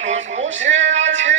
মানুষ বসে আছে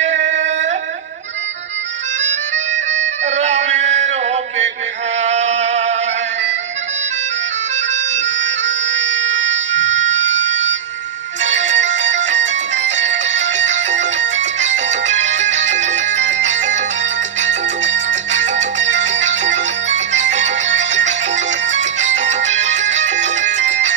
রামের অপেক্ষায়।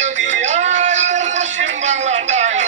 যদি আয় পশ্চিম বাংলাটায়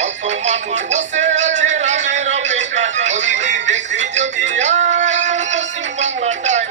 কত মানুষ বসে আছে রামের অপেক্ষায়। দিদি দেখবি যদি আয় পশ্চিম বাংলাটায়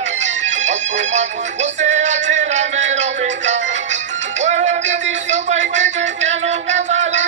কত মানুষ বসে আছে রামের অপেক্ষায়। ওরে দিদি সবাইকে কেন কাঁদালি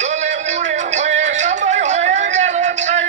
দলে পুড়ে হয়ে সবাই হয়ে গেল ছাই।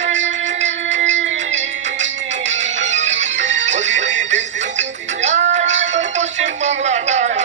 দিদি দেখবি যদি আয় পশ্চিম বাংলাটায়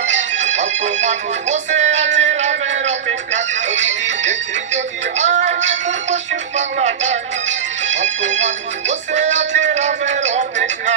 কত মানুষ বসে আছে রামের অপেক্ষা। দিদি দেখবি যদি আয় পশ্চিম বাংলাটায় কত মানুষ বসে আছে রামের অপেক্ষা।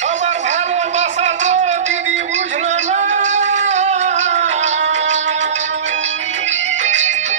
সবার ভালোবাসা তো দিদি বুঝলো না,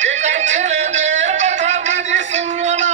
বেকার ছেলেদের কথা দিদি শুনলো না।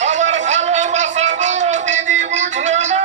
সবার ভালোবাসা তো দিদি বুঝলো না,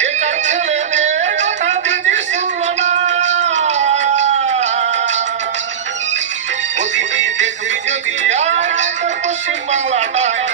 বেকার ছেলেদের কথা দিদি শুনলো না। ও দিদি দেখবি যদি আয় পশ্চিম বাংলাটায়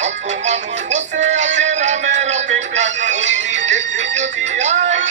কত মানুষ বসে আছে রামের অপেক্ষায়। ও দিদি দেখবি যদি আয়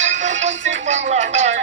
পশ্চিম বাংলাটায়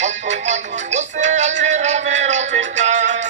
কত মানুষ বসে আছে রামের অপেক্ষায়।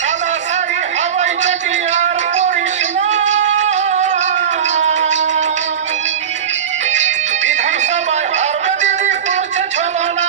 সাদা শাড়ি হাওয়াই চটি আর পরিস না, বিধানসভায় হারবে দিদি করছে ছলনা।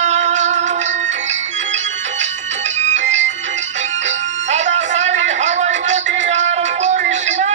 সাদা শাড়ি হাওয়াই চটি আর পরিস না,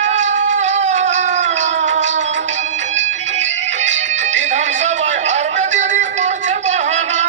বিধানসভায় হারবে দিদি করছে বাহানা।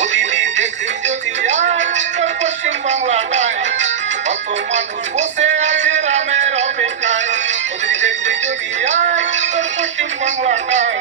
ও দিদি দেখবি যদি আয় পশ্চিম বাংলাটায় কত মানুষ বসে আছে রামের অপেক্ষায়। ও দিদি দেখবি যদি আয় পশ্চিম বাংলাটায়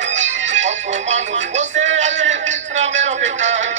কত মানুষ বসে আছে রামের অপেক্ষায়।